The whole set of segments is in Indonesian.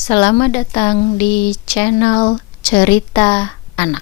Selamat datang di channel Cerita Anak.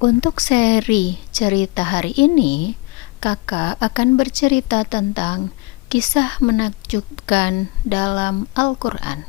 Untuk seri cerita hari ini, kakak akan bercerita tentang kisah menakjubkan dalam Al-Quran.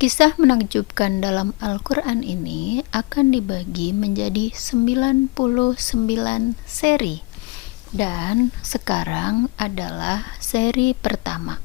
Kisah menakjubkan dalam Al-Quran ini akan dibagi menjadi 99 seri, dan sekarang adalah seri pertama.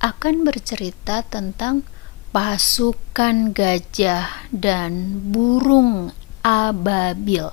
Akan bercerita tentang pasukan gajah dan burung ababil.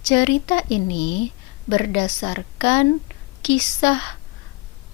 Cerita ini berdasarkan kisah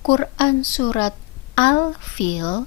Quran surat Al-Fil,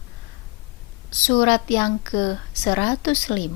surat yang ke-105,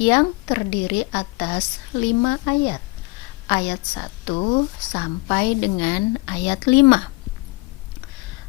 yang terdiri atas 5 ayat. Ayat 1 sampai dengan ayat 5.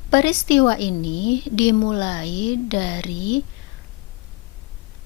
Peristiwa ini dimulai dari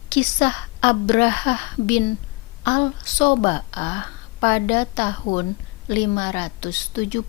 kisah Abrahah bin Al-Soba'ah pada tahun 571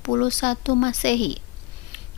Masehi.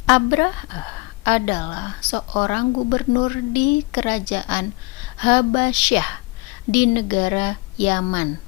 Abrahah adalah seorang gubernur di kerajaan Habasyah di negara Yaman.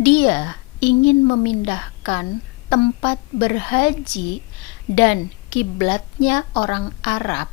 Dia ingin memindahkan tempat berhaji dan kiblatnya orang Arab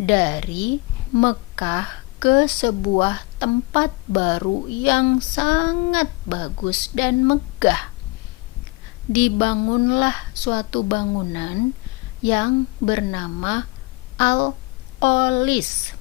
dari Mekah ke sebuah tempat baru yang sangat bagus dan megah. Dibangunlah suatu bangunan yang bernama Al-Qolis.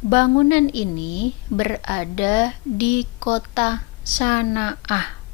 Bangunan ini berada di kota Sana'ah.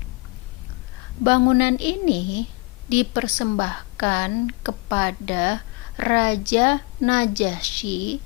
Bangunan ini dipersembahkan kepada Raja Najasyi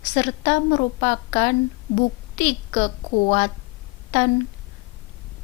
serta merupakan bukti kekuatan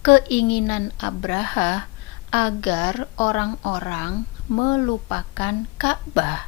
keinginan Abrahah agar orang-orang melupakan Ka'bah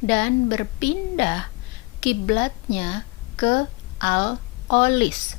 dan berpindah kiblatnya ke Al-Qolis.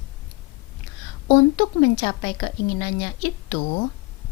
Untuk mencapai keinginannya itu,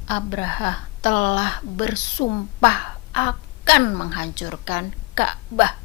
Abrahah telah bersumpah akan menghancurkan Ka'bah.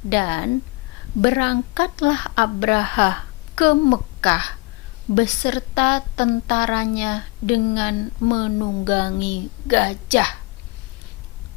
Dan berangkatlah Abrahah ke Mekah beserta tentaranya dengan menunggangi gajah.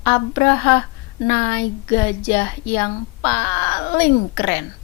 Abrahah naik gajah yang paling keren.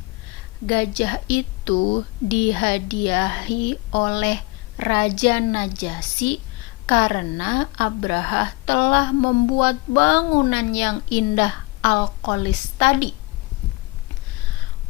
Gajah itu dihadiahi oleh Raja Najasyi karena Abrahah telah membuat bangunan yang indah Al-Qolis tadi.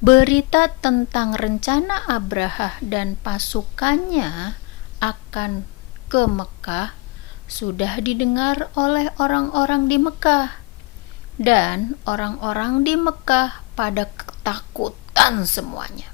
Berita tentang rencana Abrahah dan pasukannya akan ke Mekah sudah didengar oleh orang-orang di Mekah, dan orang-orang di Mekah pada ketakutan semuanya.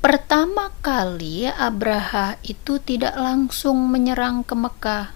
Pertama kali Abrahah itu tidak langsung menyerang ke Mekah,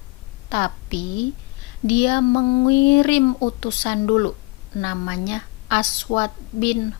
tapi dia mengirim utusan dulu, namanya Aswad bin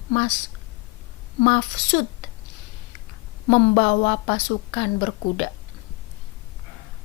Mafsud, membawa pasukan berkuda.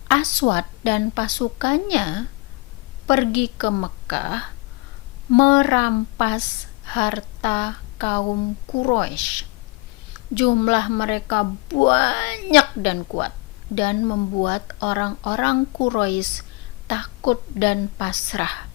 Aswad dan pasukannya pergi ke Mekah merampas harta kaum Quraisy. Jumlah mereka banyak dan kuat, dan membuat orang-orang Quraisy takut dan pasrah,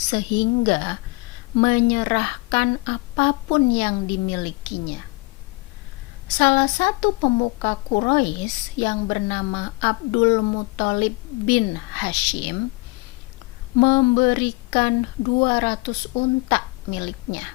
sehingga menyerahkan apapun yang dimilikinya. Salah satu pemuka Quraisy yang bernama Abdul Muthalib bin Hashim memberikan 200 unta miliknya,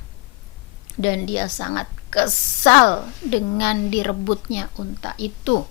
dan dia sangat kesal dengan direbutnya unta itu.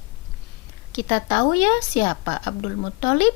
Kita tahu ya siapa Abdul Muthalib?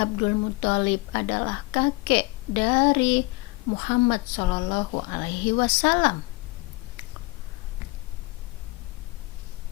Abdul Muthalib adalah kakek dari Muhammad Shallallahu Alaihi Wasallam.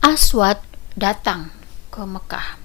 Aswad datang ke Mekah.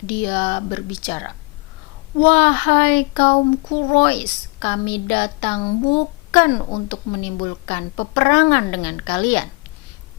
Dia berbicara, "Wahai kaum Quraisy, kami datang bukan untuk menimbulkan peperangan dengan kalian.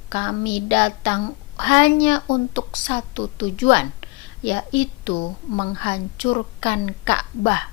Kami datang hanya untuk satu tujuan, yaitu menghancurkan Ka'bah.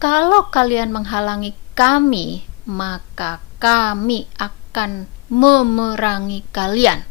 Kalau kalian menghalangi kami, maka kami akan memerangi kalian,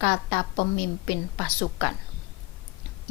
kata pemimpin pasukan,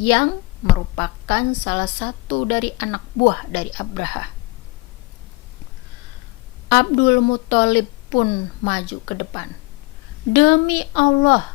yang merupakan salah satu dari anak buah dari Abraha. Abdul Muthalib pun maju ke depan. Demi Allah,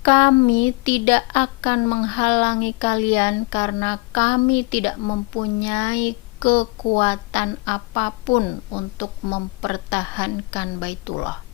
kami tidak akan menghalangi kalian karena kami tidak mempunyai kekuatan apapun untuk mempertahankan Baitullah.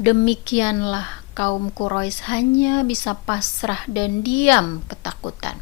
Demikianlah kaum Quraisy hanya bisa pasrah dan diam ketakutan.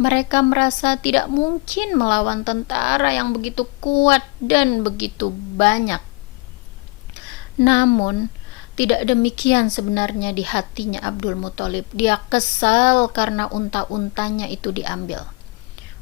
Mereka merasa tidak mungkin melawan tentara yang begitu kuat dan begitu banyak. Namun, tidak demikian sebenarnya di hatinya Abdul Muthalib. Dia kesal karena unta-untanya itu diambil.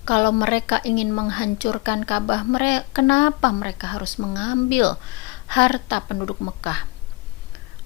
Kalau mereka ingin menghancurkan Ka'bah, kenapa mereka harus mengambil harta penduduk Mekah?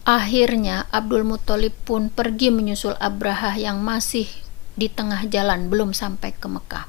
Akhirnya Abdul Muthalib pun pergi menyusul Abraha yang masih di tengah jalan, belum sampai ke Mekah.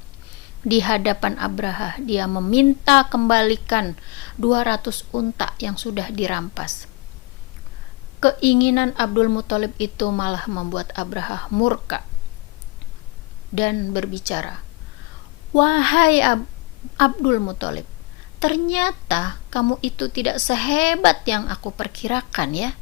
Di hadapan Abraha, dia meminta kembalikan 200 unta yang sudah dirampas. Keinginan Abdul Muthalib itu malah membuat Abraha murka dan berbicara, "Wahai Abdul Muthalib, ternyata kamu itu tidak sehebat yang aku perkirakan ya.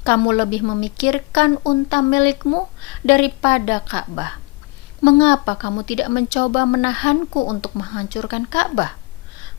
Kamu lebih memikirkan unta milikmu daripada Ka'bah. Mengapa kamu tidak mencoba menahanku untuk menghancurkan Ka'bah?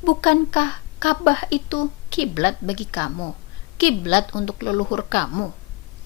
Bukankah Ka'bah itu kiblat bagi kamu? Kiblat untuk leluhur kamu?"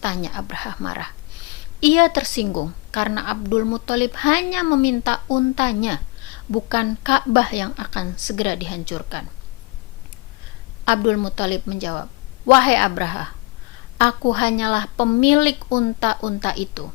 tanya Abraha marah. Ia tersinggung karena Abdul Muthalib hanya meminta untanya, bukan Ka'bah yang akan segera dihancurkan. Abdul Muthalib menjawab, "Wahai Abraha, aku hanyalah pemilik unta-unta itu.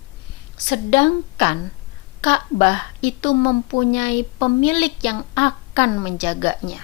Sedangkan Ka'bah itu mempunyai pemilik yang akan menjaganya."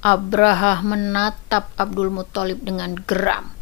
Abraha menatap Abdul Muthalib dengan geram.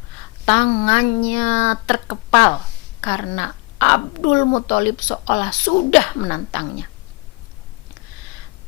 Tangannya terkepal karena Abdul Muthalib seolah sudah menantangnya.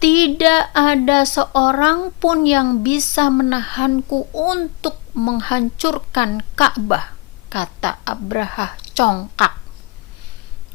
"Tidak ada seorang pun yang bisa menahanku untuk menghancurkan Ka'bah," kata Abraha congkak.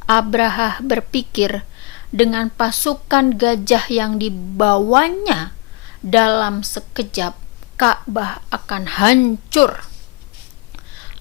Abraha berpikir dengan pasukan gajah yang dibawanya, dalam sekejap Ka'bah akan hancur.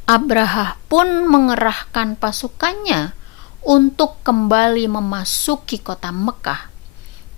Abraha pun mengerahkan pasukannya untuk kembali memasuki kota Mekah.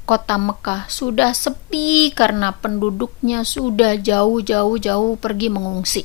Kota Mekah sudah sepi karena penduduknya sudah jauh-jauh pergi mengungsi.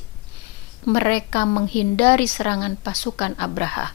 Mereka menghindari serangan pasukan Abraha.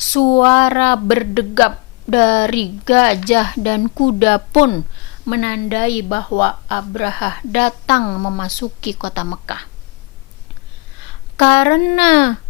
Suara berdegap dari gajah dan kuda pun menandai bahwa Abraha datang memasuki kota Mekah. Karena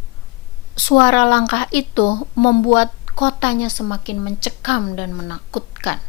suara langkah itu membuat kotanya semakin mencekam dan menakutkan.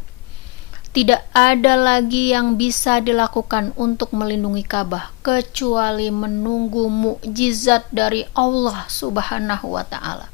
Tidak ada lagi yang bisa dilakukan untuk melindungi Ka'bah kecuali menunggu mukjizat dari Allah Subhanahu wa Ta'ala.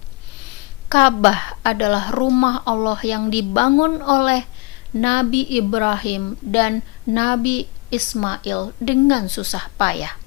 Ka'bah adalah rumah Allah yang dibangun oleh Nabi Ibrahim dan Nabi Ismail dengan susah payah.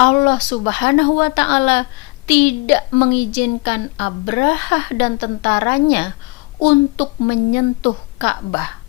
Allah Subhanahu wa Ta'ala tidak mengizinkan Abraha dan tentaranya untuk menyentuh Ka'bah.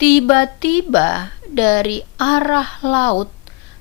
Tiba-tiba dari arah laut,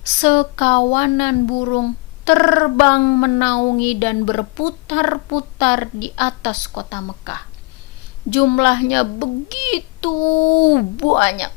sekawanan burung terbang menaungi dan berputar-putar di atas kota Mekah. Jumlahnya begitu banyak,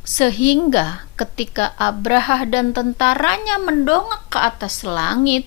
sehingga ketika Abraha dan tentaranya mendongak ke atas langit,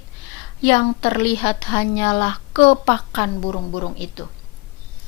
yang terlihat hanyalah kepakan burung-burung itu.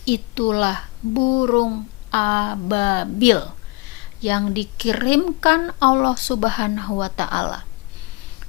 Itulah burung ababil yang dikirimkan Allah Subhanahu wa Ta'ala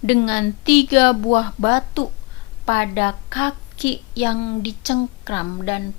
dengan 3 buah batu pada kaki yang dicengkram dan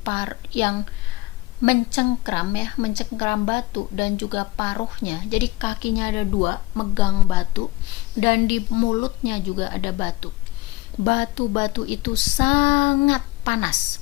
yang mencengkram batu dan juga paruhnya. Jadi kakinya ada 2 megang batu dan di mulutnya juga ada batu. Batu-batu itu sangat panas.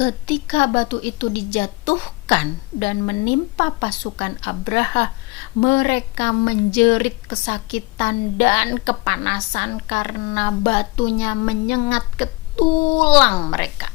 Ketika batu itu dijatuhkan dan menimpa pasukan Abraha, mereka menjerit kesakitan dan kepanasan karena batunya menyengat ke tulang mereka.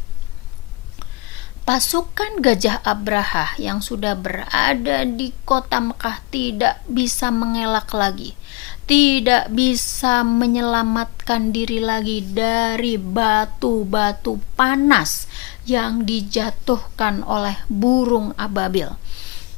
Pasukan Gajah Abraha yang sudah berada di kota Mekah tidak bisa mengelak lagi, tidak bisa menyelamatkan diri lagi dari batu-batu panas yang dijatuhkan oleh burung ababil.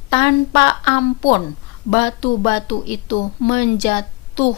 Tanpa ampun, batu-batu itu menjatuhi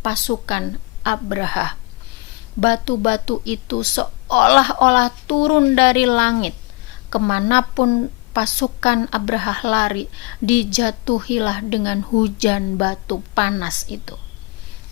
pasukan Abraha. Batu-batu itu seolah-olah turun dari langit. Kemanapun pasukan Abraha lari, dijatuhilah dengan hujan batu panas itu.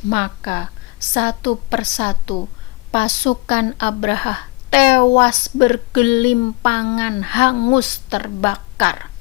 Maka satu persatu pasukan Abraha tewas bergelimpangan, hangus terbakar.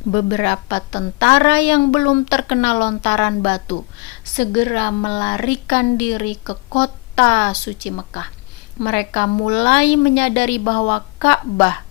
Beberapa tentara yang belum terkena lontaran batu segera melarikan diri ke kota suci Mekah. Mereka mulai menyadari bahwa Ka'bah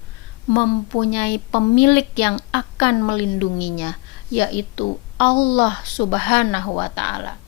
mempunyai pemilik yang akan melindunginya, yaitu Allah Subhanahu wa Ta'ala.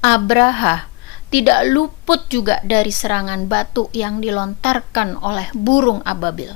Abraha tidak luput juga dari serangan batu yang dilontarkan oleh burung ababil.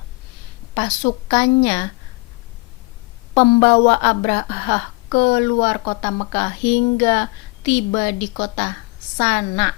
Pasukannya pembawa Abraha keluar kota Mekah hingga tiba di kota Sana.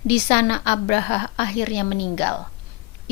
Di sana Abraha akhirnya meninggal.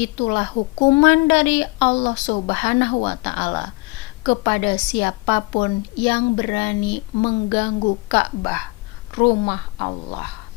Itulah hukuman dari Allah Subhanahu wa Ta'ala kepada siapapun yang berani mengganggu Ka'bah, rumah Allah.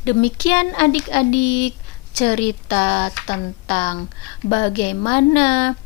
Demikian adik-adik cerita tentang bagaimana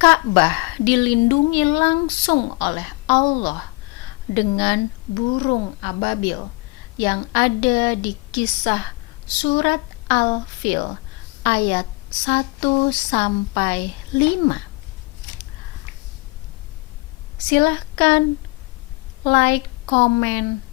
Ka'bah dilindungi langsung oleh Allah dengan burung ababil yang ada di kisah surat Al-Fil ayat 1-5. Silahkan like, komen,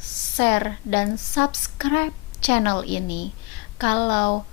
share, dan subscribe channel ini kalau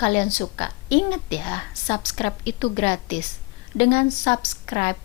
kalian suka. Ingat ya, subscribe itu gratis. Dengan subscribe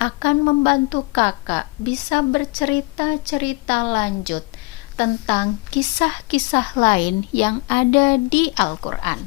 akan membantu kakak bisa bercerita-cerita lanjut tentang kisah-kisah lain yang ada di Al-Quran.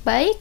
Baik,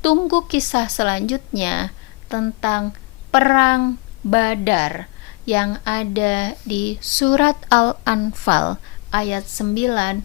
tunggu kisah selanjutnya tentang Perang Badar yang ada di surat Al-Anfal ayat 9-11.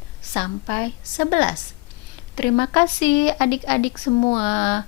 Terima kasih adik-adik semua.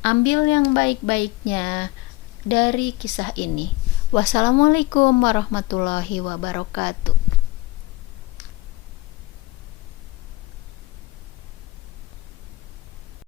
Ambil yang baik-baiknya dari kisah ini. Wassalamualaikum warahmatullahi wabarakatuh.